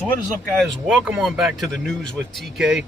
So what is up, guys? Welcome on back to the news with TK.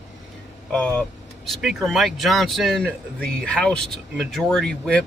Speaker Mike Johnson, the House Majority Whip,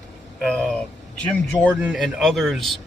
Jim Jordan, and others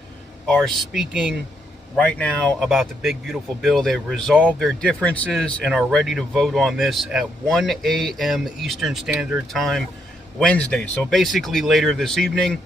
are speaking right now about the big, beautiful bill. They've resolved their differences and are ready to vote on this at 1 a.m. Eastern Standard Time Wednesday. So basically later this evening.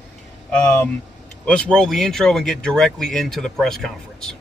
Let's roll the intro and get directly into the press conference.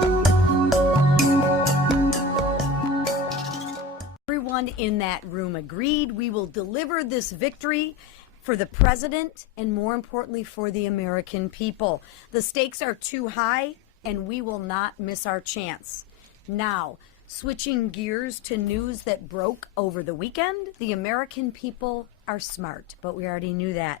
Everyone in that room agreed we will deliver this victory for the president and, more importantly, for the American people. The stakes are too high and we will not miss our chance. Now, switching gears to news that broke over the weekend, the American people are smart, but we already knew that.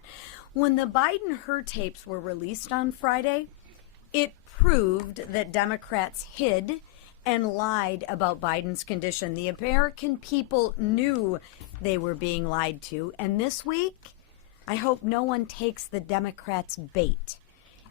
When the Biden-Hur tapes were released on Friday, it proved that Democrats hid and lied about Biden's condition. The American people knew they were being lied to. And this week, I hope no one takes the Democrats' bait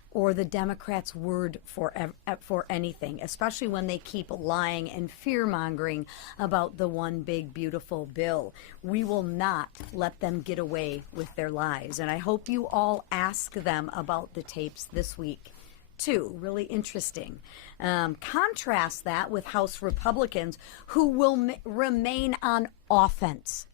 or the Democrats' word for anything, especially when they keep lying and fear-mongering about the one big, beautiful bill. We will not let them get away with their lies. And I hope you all ask them about the tapes this week. Too, really interesting. Contrast that with House Republicans who will remain on offense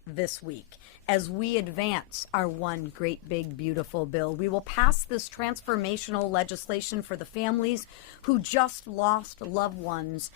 this week as we advance our one great big beautiful bill. We will pass this transformational legislation for the families who just lost loved ones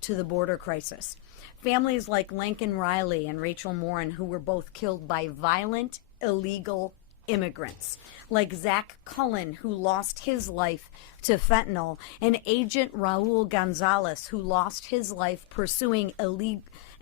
to the border crisis. Families like Lincoln Riley and Rachel Morin, who were both killed by violent, illegal immigrants, like Zach Cullen, who lost his life to fentanyl, and Agent Raul Gonzalez, who lost his life pursuing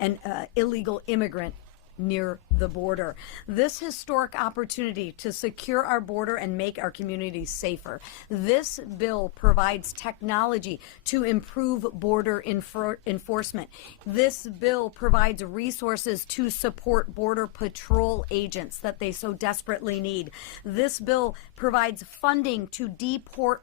an illegal immigrant near the border. This historic opportunity to secure our border and make our communities safer. This bill provides technology to improve border enforcement. This bill provides resources to support border patrol agents that they so desperately need. This bill provides funding to deport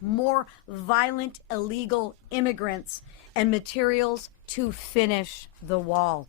more violent illegal immigrants and materials to finish the wall.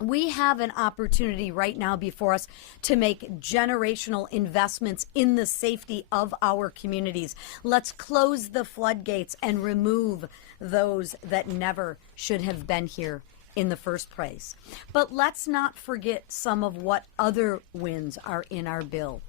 We have an opportunity right now before us to make generational investments in the safety of our communities. Let's close the floodgates and remove those that never should have been here in the first place. But let's not forget some of what other wins are in our bill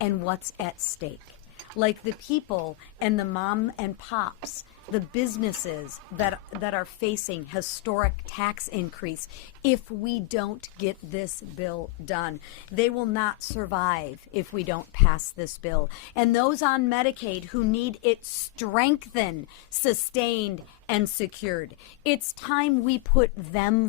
and what's at stake, like the people and the mom and pops, the businesses that are facing historic tax increase. If we don't get this bill done, they will not survive if we don't pass this bill. And those on Medicaid who need it strengthened, sustained, and secured. It's time we put them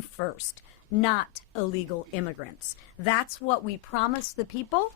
first, not illegal immigrants. That's what we promised the people,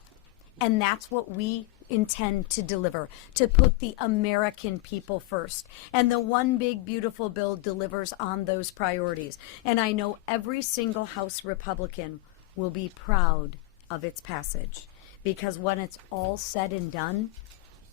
and that's what we intend to deliver, to put the American people first. And the one big beautiful bill delivers on those priorities. And I know every single House Republican will be proud of its passage, because when it's all said and done,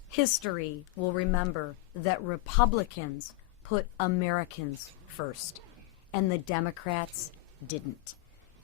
history will remember that Republicans put Americans first and the Democrats didn't.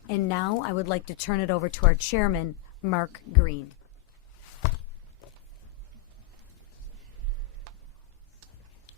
And now I would like to turn it over to our chairman, Mark Green.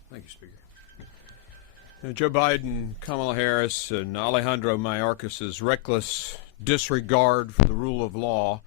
Thank you, Speaker. Joe Biden, Kamala Harris, and Alejandro Mayorkas's reckless disregard for the rule of law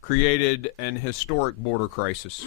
created an historic border crisis.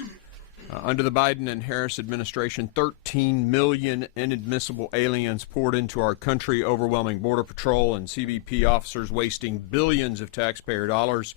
Under the Biden and Harris administration, 13 million inadmissible aliens poured into our country, overwhelming Border Patrol and CBP officers, wasting billions of taxpayer dollars,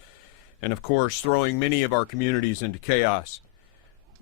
and of course throwing many of our communities into chaos.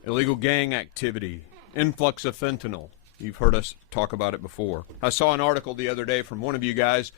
Illegal gang activity, influx of fentanyl. You've heard us talk about it before. I saw an article the other day from one of you guys,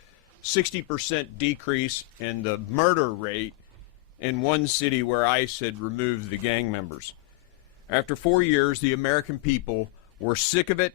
60% decrease in the murder rate in one city where ICE had removed the gang members. After 4 years, the American people were sick of it,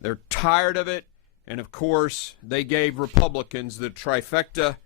they're tired of it, and of course, they gave Republicans the trifecta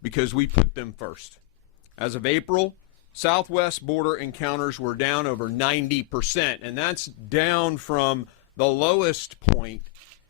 because we put them first. As of April, Southwest border encounters were down over 90%, and that's down from the lowest point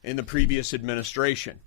in the previous administration.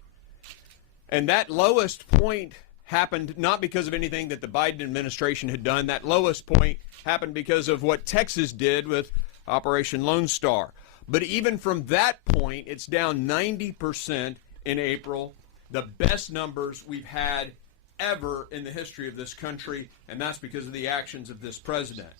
And that lowest point happened not because of anything that the Biden administration had done. That lowest point happened because of what Texas did with Operation Lone Star. But even from that point, it's down 90% in April, the best numbers we've had ever in the history of this country, and that's because of the actions of this president,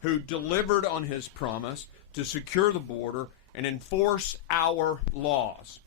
who delivered on his promise to secure the border and enforce our laws.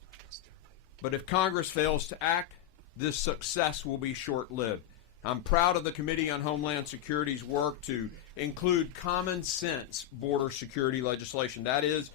But if Congress fails to act, this success will be short-lived. I'm proud of the Committee on Homeland Security's work to include common sense border security legislation. That is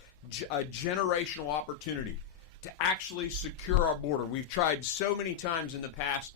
a generational opportunity to actually secure our border. We've tried so many times in the past.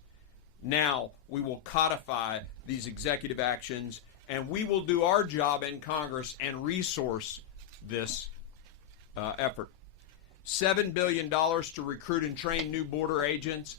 Now we will codify these executive actions, and we will do our job in Congress and resource this effort. $7 billion to recruit and train new border agents,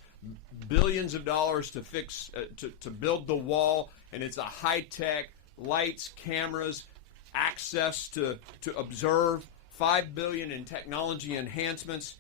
billions of dollars to fix, to build the wall, and it's a high-tech, lights, cameras, access to observe, $5 billion in technology enhancements,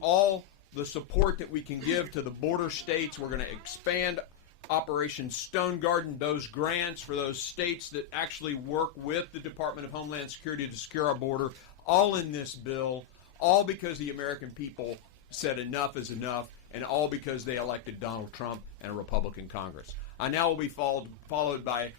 all the support that we can give to the border states. We're going to expand Operation Stone Garden, those grants for those states that actually work with the Department of Homeland Security to secure our border, all in this bill, all because the American people said enough is enough, and all because they elected Donald Trump and a Republican Congress. I now will be followed by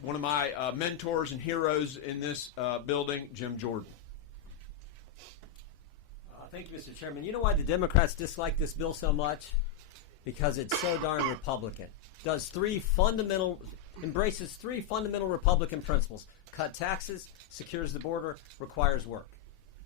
one of my mentors and heroes in this building, Jim Jordan. Thank you, Mr. Chairman. You know why the Democrats dislike this bill so much? Because it's so darn Republican. Embraces three fundamental Republican principles. Cut taxes, secures the border, requires work.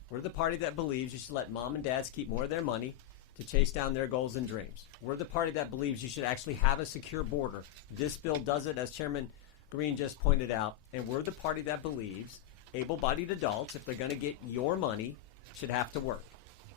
We're the party that believes you should let mom and dads keep more of their money to chase down their goals and dreams. We're the party that believes you should actually have a secure border. This bill does it, as Chairman Green just pointed out. And we're the party that believes able-bodied adults, if they're going to get your money, should have to work.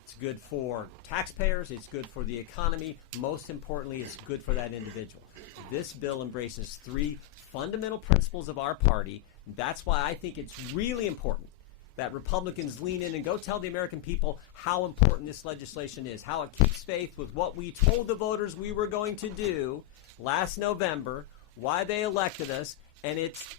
It's good for taxpayers. It's good for the economy. Most importantly, it's good for that individual. This bill embraces three fundamental principles of our party. That's why I think it's really important that Republicans lean in and go tell the American people how important this legislation is, how it keeps faith with what we told the voters we were going to do last November, why they elected us, and it's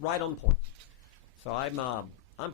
right on point. So I'm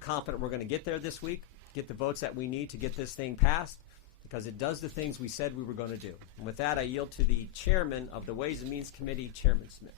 confident we're going to get there this week, get the votes that we need to get this thing passed, because it does the things we said we were going to do. And with that, I yield to the chairman of the Ways and Means Committee, Chairman Smith.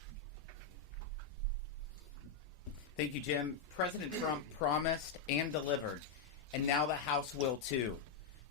Thank you, Jim. President Trump promised and delivered, and now the House will too.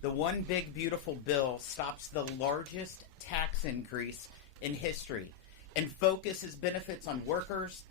The One Big Beautiful Bill stops the largest tax increase in history and focuses benefits on workers,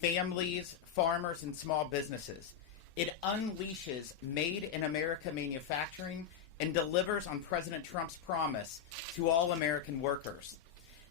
families, farmers, and small businesses. It unleashes Made in America manufacturing and delivers on President Trump's promise to all American workers.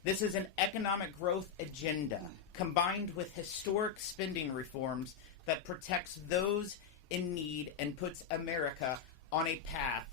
This is an economic growth agenda combined with historic spending reforms that protects those in need and puts America on a path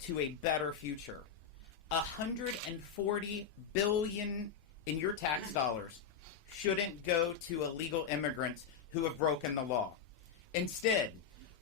to a better future. $140 billion in your tax dollars shouldn't go to illegal immigrants who have broken the law. Instead,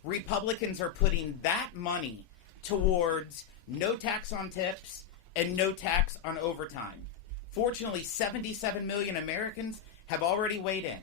Republicans are putting that money towards no tax on tips and no tax on overtime. Fortunately, 77 million Americans have already weighed in.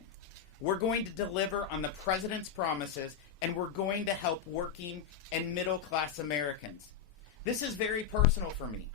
We're going to deliver on the president's promises, and we're going to help working and middle-class Americans. This is very personal for me.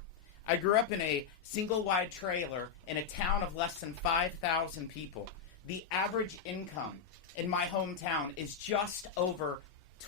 I grew up in a single-wide trailer in a town of less than 5,000 people. The average income in my hometown is just over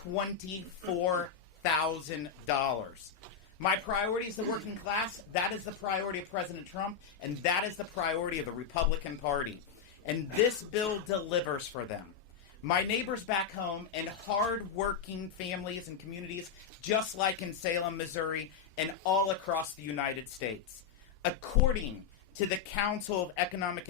$24,000. My priority is the working class. That is the priority of President Trump, and that is the priority of the Republican Party. And this bill delivers for them. My neighbors back home and hard-working families and communities, just like in Salem, Missouri, and all across the United States. According to the Council of Economic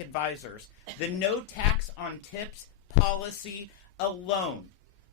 Advisors, the no tax on tips policy alone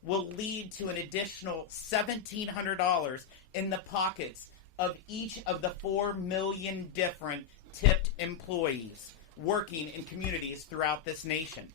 will lead to an additional $1,700 in the pockets of each of the 4 million different tipped employees working in communities throughout this nation.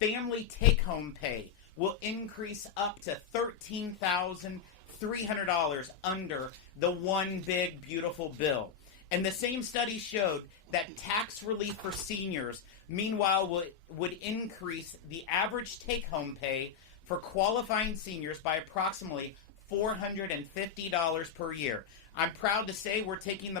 family take-home pay will increase up to $13,300 under the one big beautiful bill. And the same study showed that tax relief for seniors, meanwhile, would increase the average take-home pay for qualifying seniors by approximately $450 per year. I'm proud to say we're taking the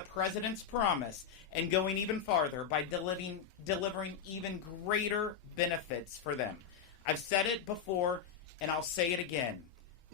president's promise and going even farther by delivering even greater benefits for them. I've said it before, and I'll say it again.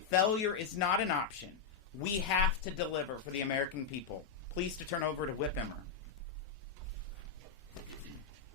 Failure is not an option. We have to deliver for the American people. Pleased to turn over to Whip Emmer.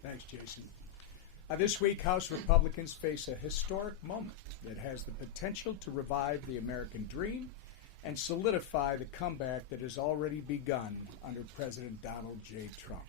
Thanks, Jason. This week, House Republicans face a historic moment that has the potential to revive the American dream and solidify the comeback that has already begun under President Donald J. Trump.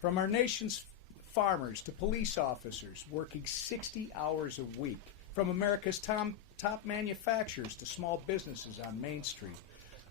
From our nation's farmers to police officers working 60 hours a week, from America's top manufacturers to small businesses on Main Street,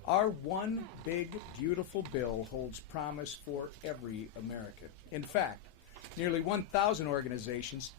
our one big, beautiful bill holds promise for every American. In fact, nearly 1,000 organizations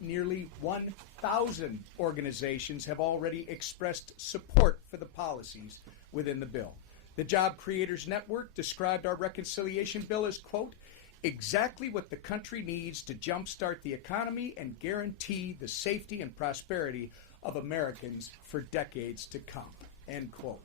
have already expressed support for the policies within the bill. The Job Creators Network described our reconciliation bill as, quote, exactly what the country needs to jumpstart the economy and guarantee the safety and prosperity of Americans for decades to come, end quote.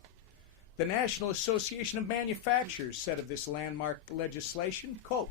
The National Association of Manufacturers said of this landmark legislation, quote,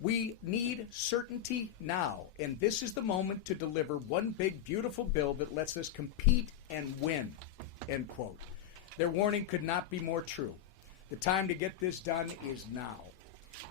we need certainty now, and this is the moment to deliver one big, beautiful bill that lets us compete and win, end quote. Their warning could not be more true. The time to get this done is now.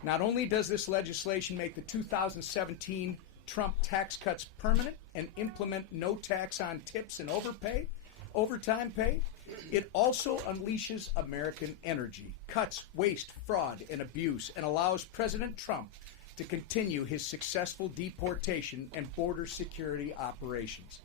Not only does this legislation make the 2017 Trump tax cuts permanent and implement no tax on tips and overtime pay, it also unleashes American energy, cuts waste, fraud, and abuse, and allows President Trump to continue his successful deportation and border security operations.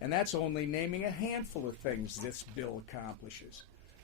And that's only naming a handful of things this bill accomplishes.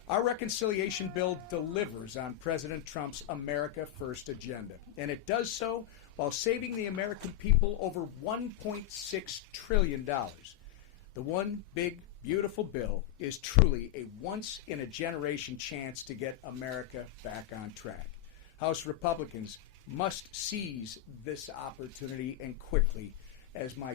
Our reconciliation bill delivers on President Trump's America First agenda, and it does so while saving the American people over $1.6 trillion. The one big, beautiful bill is truly a once-in-a-generation chance to get America back on track. House Republicans must seize this opportunity, and quickly. As my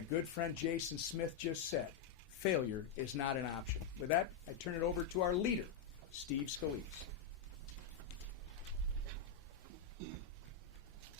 good friend Jason Smith just said, failure is not an option. With that, I turn it over to our leader, Steve Scalise.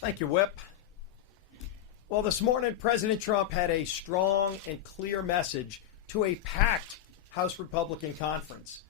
Thank you, Whip. Well, this morning, President Trump had a strong and clear message to a packed House Republican conference.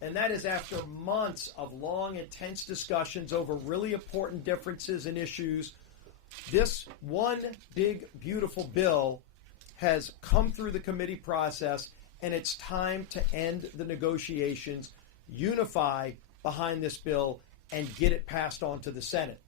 And that is after months of long, intense discussions over really important differences and issues. This one big, beautiful bill has come through the committee process, and it's time to end the negotiations, unify behind this bill, and get it passed on to the Senate.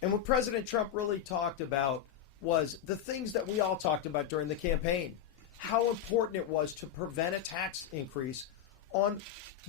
And what President Trump really talked about was the things that we all talked about during the campaign. How important it was to prevent a tax increase on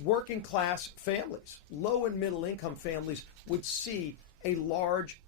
working class families. Low and middle income families would see a large,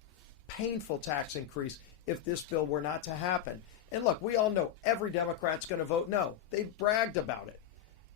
painful tax increase if this bill were not to happen. And look, we all know every Democrat's going to vote no. They've bragged about it.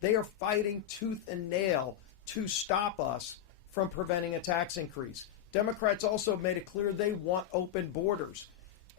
They are fighting tooth and nail to stop us from preventing a tax increase. Democrats also made it clear they want open borders.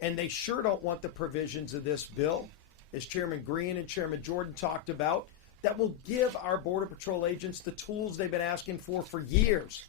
And they sure don't want the provisions of this bill, as Chairman Green and Chairman Jordan talked about, that will give our Border Patrol agents the tools they've been asking for years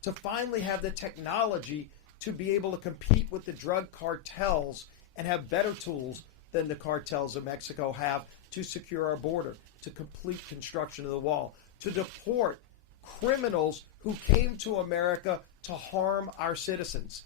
to finally have the technology to be able to compete with the drug cartels and have better tools than the cartels of Mexico have to secure our border, to complete construction of the wall, to deport criminals who came to America to harm our citizens.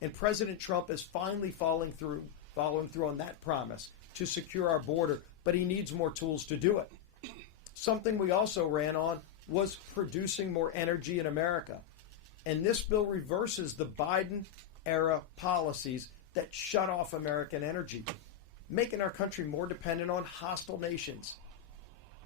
And President Trump is finally following through on that promise to secure our border, but he needs more tools to do it. Something we also ran on was producing more energy in America. And this bill reverses the Biden-era policies that shut off American energy, making our country more dependent on hostile nations,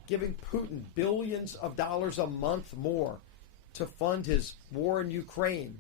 giving Putin billions of dollars a month more to fund his war in Ukraine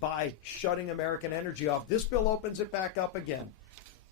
by shutting American energy off. This bill opens it back up again.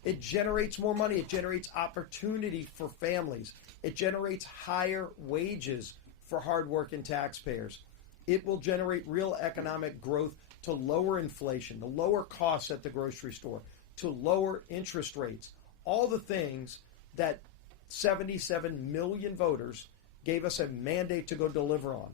It generates more money. It generates opportunity for families. It generates higher wages for hardworking taxpayers. It will generate real economic growth to lower inflation, to lower costs at the grocery store, to lower interest rates. All the things that 77 million voters gave us a mandate to go deliver on.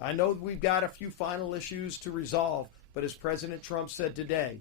I know we've got a few final issues to resolve, but as President Trump said today,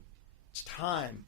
it's time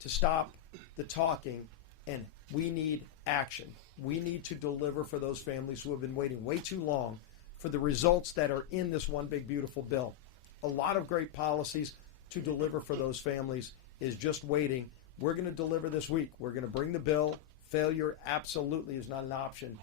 to stop the talking and we need action. We need to deliver for those families who have been waiting way too long for the results that are in this one big beautiful bill. A lot of great policies to deliver for those families is just waiting. We're going to deliver this week. We're going to bring the bill. Failure absolutely is not an option.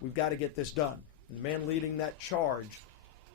We've got to get this done. And the man leading that charge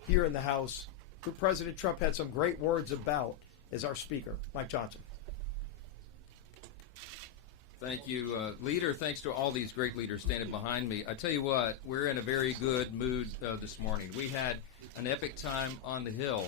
here in the House, who President Trump had some great words about, is our Speaker, Mike Johnson. Thank you, Leader. Thanks to all these great leaders standing behind me. I tell you what, we're in a very good mood this morning. We had an epic time on the Hill.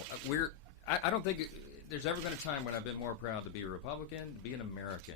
I don't think there's ever been a time when I've been more proud to be a Republican, to be an American.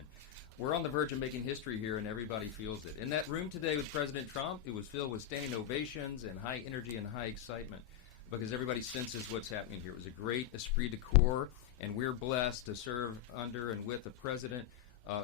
We're on the verge of making history here, and everybody feels it. In that room today with President Trump, it was filled with standing ovations and high energy and high excitement because everybody senses what's happening here. It was a great esprit de corps, and we're blessed to serve under and with a president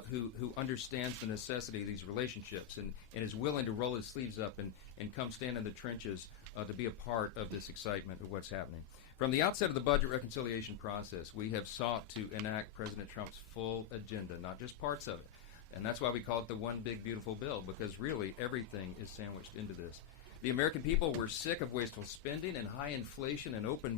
who understands the necessity of these relationships and is willing to roll his sleeves up and come stand in the trenches to be a part of this excitement of what's happening. From the outset of the budget reconciliation process, we have sought to enact President Trump's full agenda, not just parts of it. And that's why we call it the one big beautiful bill, because really everything is sandwiched into this. The American people were sick of wasteful spending and high inflation and open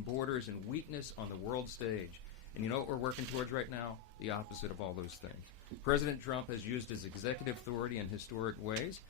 borders and weakness on the world stage. And you know what we're working towards right now? The opposite of all those things. President Trump has used his executive authority in historic ways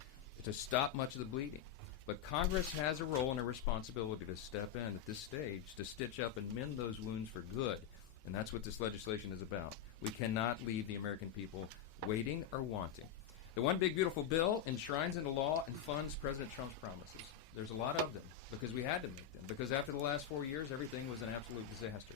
to stop much of the bleeding. But Congress has a role and a responsibility to step in at this stage to stitch up and mend those wounds for good. And that's what this legislation is about. We cannot leave the American people waiting or wanting. The one big beautiful bill enshrines into law and funds President Trump's promises. There's a lot of them because we had to make them. Because after the last 4 years, everything was an absolute disaster.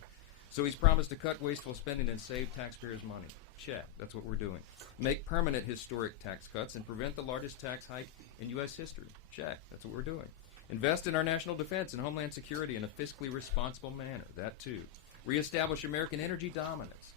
So he's promised to cut wasteful spending and save taxpayers' money. Check. That's what we're doing. Make permanent historic tax cuts and prevent the largest tax hike in U.S. history. Check. That's what we're doing. Invest in our national defense and homeland security in a fiscally responsible manner. That too. Reestablish American energy dominance.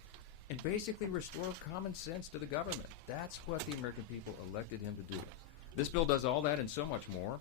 And basically restore common sense to the government. That's what the American people elected him to do. This bill does all that and so much more.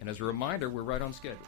And as a reminder, we're right on schedule.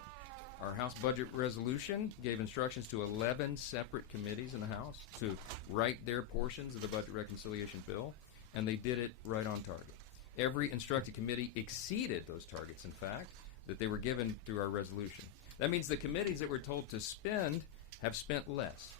Our House Budget Resolution gave instructions to 11 separate committees in the House to write their portions of the Budget Reconciliation Bill, and they did it right on target. Every instructed committee exceeded those targets, in fact, that they were given through our resolution. That means the committees that were told to spend have spent less,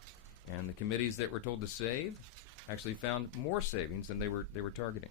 and the committees that were told to save actually found more savings than they were targeting.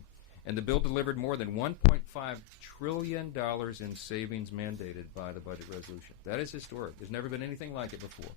And the bill delivered more than $1.5 trillion in savings mandated by the budget resolution. That is historic. There's never been anything like it before.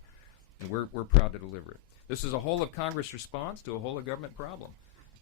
And we're proud to deliver it. This is a whole of Congress response to a whole of government problem.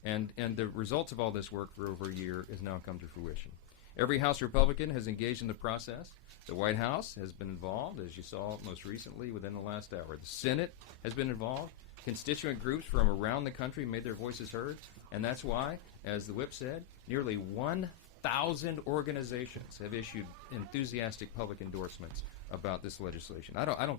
And the results of all this work for over a year has now come to fruition. Every House Republican has engaged in the process. The White House has been involved, as you saw most recently within the last hour. The Senate has been involved. Constituent groups from around the country made their voices heard, and that's why, as the whip said, nearly 1,000 organizations have issued enthusiastic public endorsements about this legislation. I don't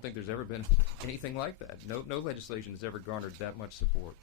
think there's ever been anything like that. No legislation has ever garnered that much support.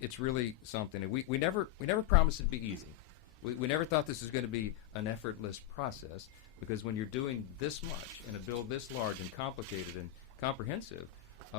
It's really something, and we never promised it'd be easy. We never thought this was going to be an effortless process, because when you're doing this much in a bill this large and complicated and comprehensive,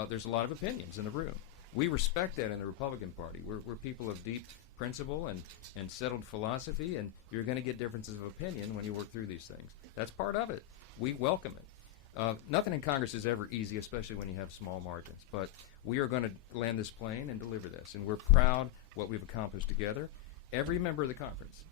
there's a lot of opinions in the room. We respect that in the Republican Party. We're people of deep principle and settled philosophy, and you're going to get differences of opinion when you work through these things. That's part of it. We welcome it. Nothing in Congress is ever easy, especially when you have small margins. But we are going to land this plane and deliver this, and we're proud what we've accomplished together. Every member of the conference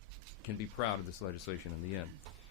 can be proud of this legislation in the end.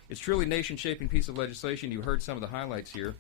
It's truly a nation-shaping piece of legislation. You heard some of the highlights here.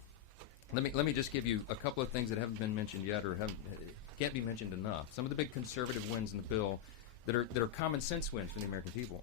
Let me just give you a couple of things that haven't been mentioned yet or can't be mentioned enough. Some of the big conservative wins in the bill that are common sense wins for the American people.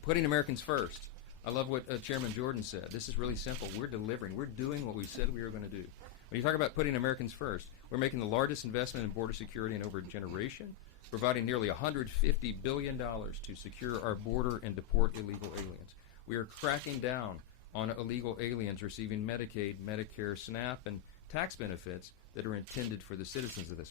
Putting Americans first. I love what Chairman Jordan said. This is really simple. We're delivering. We're doing what we said we were going to do. When you talk about putting Americans first, we're making the largest investment in border security in over a generation. providing nearly $150 billion to secure our border and deport illegal aliens. We are cracking down on illegal aliens receiving Medicaid, Medicare, SNAP, and tax benefits that are intended for the citizens of this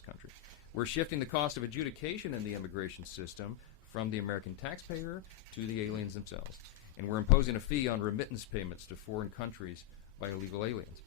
country. We're shifting the cost of adjudication in the immigration system from the American taxpayer to the aliens themselves. And we're imposing a fee on remittance payments to foreign countries by illegal aliens.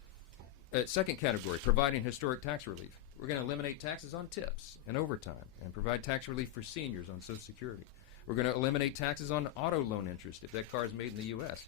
Second category, providing historic tax relief. We're going to eliminate taxes on tips and overtime and provide tax relief for seniors on Social Security. We're going to eliminate taxes on auto loan interest if that car is made in the U.S.,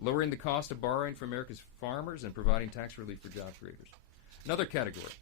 lowering the cost of borrowing for America's farmers and providing tax relief for job creators. Another category,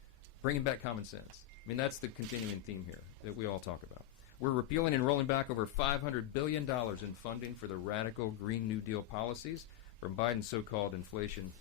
bringing back common sense. I mean, that's the continuing theme here that we all talk about. We're repealing and rolling back over $500 billion in funding for the radical Green New Deal policies from Biden's so-called Inflation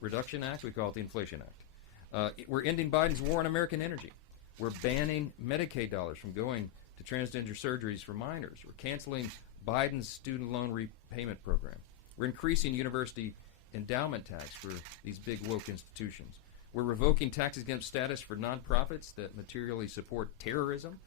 Reduction Act. We call it the Inflation Act. We're ending Biden's war on American energy. We're banning Medicaid dollars from going to transgender surgeries for minors. We're canceling Biden's student loan repayment program. We're increasing university endowment tax for these big woke institutions. We're revoking tax exempt status for nonprofits that materially support terrorism.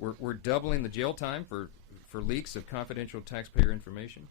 We're doubling the jail time for leaks of confidential taxpayer information.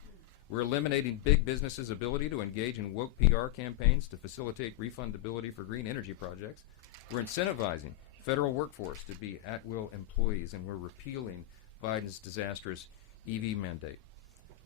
We're eliminating big businesses' ability to engage in woke PR campaigns to facilitate refundability for green energy projects. We're incentivizing federal workforce to be at-will employees, and we're repealing Biden's disastrous EV mandate.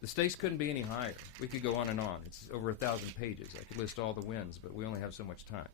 The stakes couldn't be any higher. We could go on and on. It's over 1,000 pages. I could list all the wins, but we only have so much time.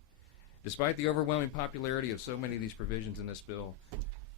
Despite the overwhelming popularity of so many of these provisions in this bill,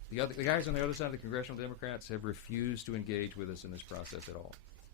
the guys on the other side of the congressional Democrats have refused to engage with us in this process at all.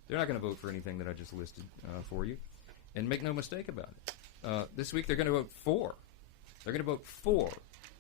They're not going to vote for anything that I just listed for you. And make no mistake about it. This week they're going to vote for. They're going to vote for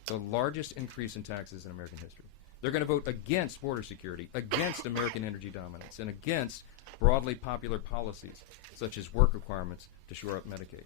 the largest increase in taxes in American history. They're going to vote against border security, against American energy dominance, and against broadly popular policies such as work requirements to shore up Medicaid.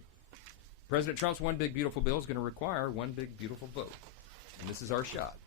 President Trump's one big beautiful bill is going to require one big beautiful vote. And this is our shot.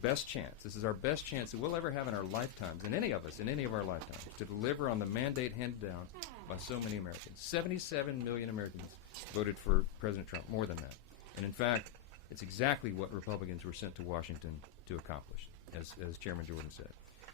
Best chance. This is our best chance that we'll ever have in our lifetimes, and any of us in any of our lifetimes, to deliver on the mandate handed down by so many Americans. 77 million Americans voted for President Trump, more than that. And in fact, it's exactly what Republicans were sent to Washington to accomplish, as Chairman Jordan said.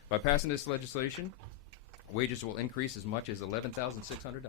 By passing this legislation, wages will increase as much as $11,600.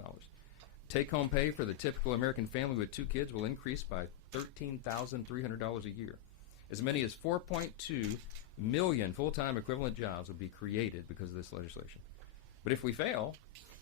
Take-home pay for the typical American family with 2 kids will increase by $13,300 a year. As many as 4.2 million full-time equivalent jobs will be created because of this legislation. But if we fail,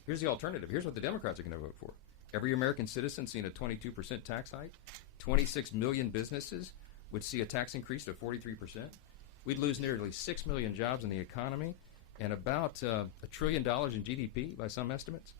here's the alternative. Here's what the Democrats are going to vote for. Every American citizen seeing a 22% tax hike. 26 million businesses would see a tax increase of 43%. We'd lose nearly 6 million jobs in the economy and about $1 trillion in GDP by some estimates.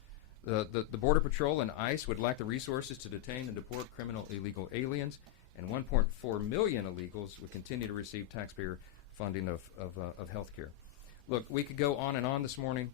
The Border Patrol and ICE would lack the resources to detain and deport criminal illegal aliens, and 1.4 million illegals would continue to receive taxpayer funding of health care. Look, we could go on and on this morning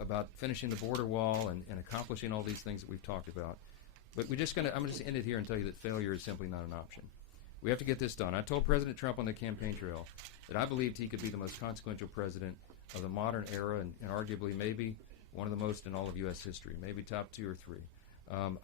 about finishing the border wall and accomplishing all these things that we've talked about. But I'm just end it here and tell you that failure is simply not an option. We have to get this done. I told President Trump on the campaign trail that I believed he could be the most consequential president of the modern era and arguably maybe one of the most in all of U.S. history, maybe top 2 or 3.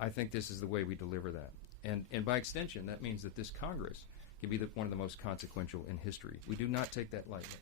I think this is the way we deliver that. And by extension, that means that this Congress can be one of the most consequential in history. We do not take that lightly.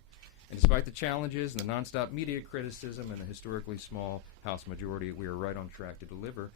And despite the challenges and the nonstop media criticism and the historically small House majority, we are right on track to deliver,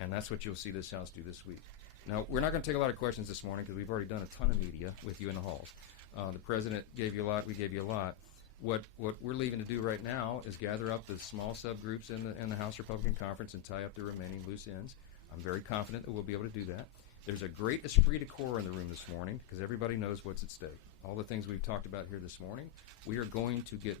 and that's what you'll see this House do this week. Now, we're not going to take a lot of questions this morning because we've already done a ton of media with you in the halls. The President gave you a lot, we gave you a lot. What we're leaving to do right now is gather up the small subgroups in the House Republican Conference and tie up the remaining loose ends. I'm very confident that we'll be able to do that. There's a great esprit de corps in the room this morning because everybody knows what's at stake. All the things we've talked about here this morning, we are going to get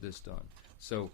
this done. So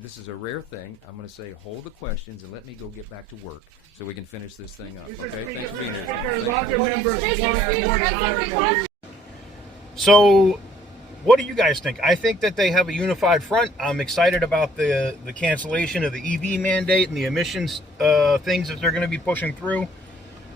this is a rare thing. I'm going to say hold the questions and let me go get back to work so we can finish this thing up. Okay? Thanks for being here. So, what do you guys think? I think that they have a unified front. I'm excited about the cancellation of the EV mandate and the emissions things that they're going to be pushing through.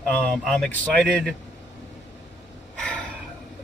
I'm excited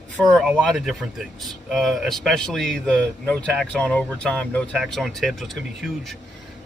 for a lot of different things, especially the no tax on overtime, no tax on tips. It's going to be huge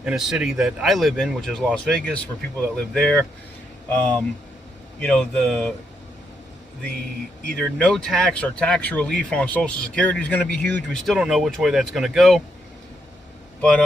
in a city that I live in, which is Las Vegas, for people that live there. the either no tax or tax relief on Social Security is going to be huge. We still don't know which way that's going to go. But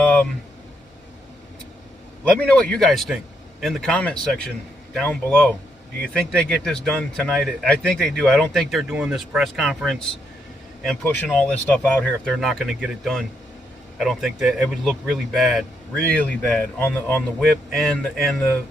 let me know what you guys think in the comment section down below. Do you think they get this done tonight? I think they do. I don't think they're doing this press conference and pushing all this stuff out here if they're not going to get it done. I don't think that it would look really bad on the whip and the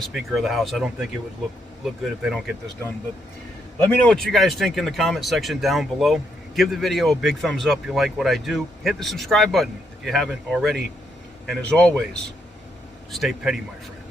Speaker of the House. I don't think it would look good if they don't get this done. But let me know what you guys think in the comment section down below. Give the video a big thumbs up if you like what I do. Hit the subscribe button if you haven't already. And as always, stay petty, my friend.